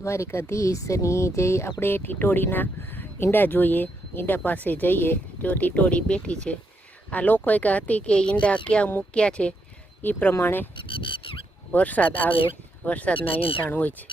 દ્વારિકાધીશની જય. આપણે ટીટોડીના ઈંડા જોઈએ, ઈંડા પાસે જઈએ. જો ટીટોડી બેઠી છે. આ લોકોએ હતી કે ઈંડા ક્યાં મૂક્યા છે એ પ્રમાણે વરસાદ આવે, વરસાદના એંધાણ હોય છે.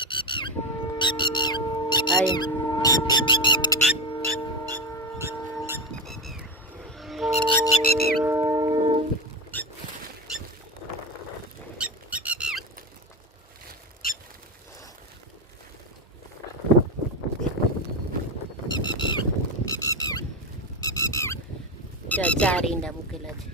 ચાર ઈંડા મૂકેલા છે.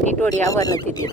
ટીટોડી આવવા નથી દેતી.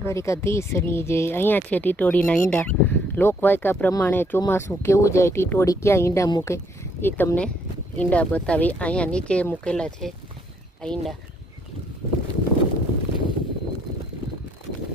દ્વારિકાધીશની જે અહીંયા છે ટીટોડીના ઈંડા. લોકવાયકા પ્રમાણે ચોમાસું કેવું જાય, ટીટોડી ક્યાં ઈંડા મૂકે એ તમને ઈંડા બતાવી. અહીંયા નીચે મૂકેલા છે આ ઈંડા,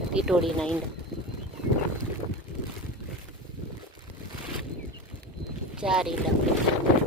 ટીટોડીના ઈંડા. 4 ઈંડા.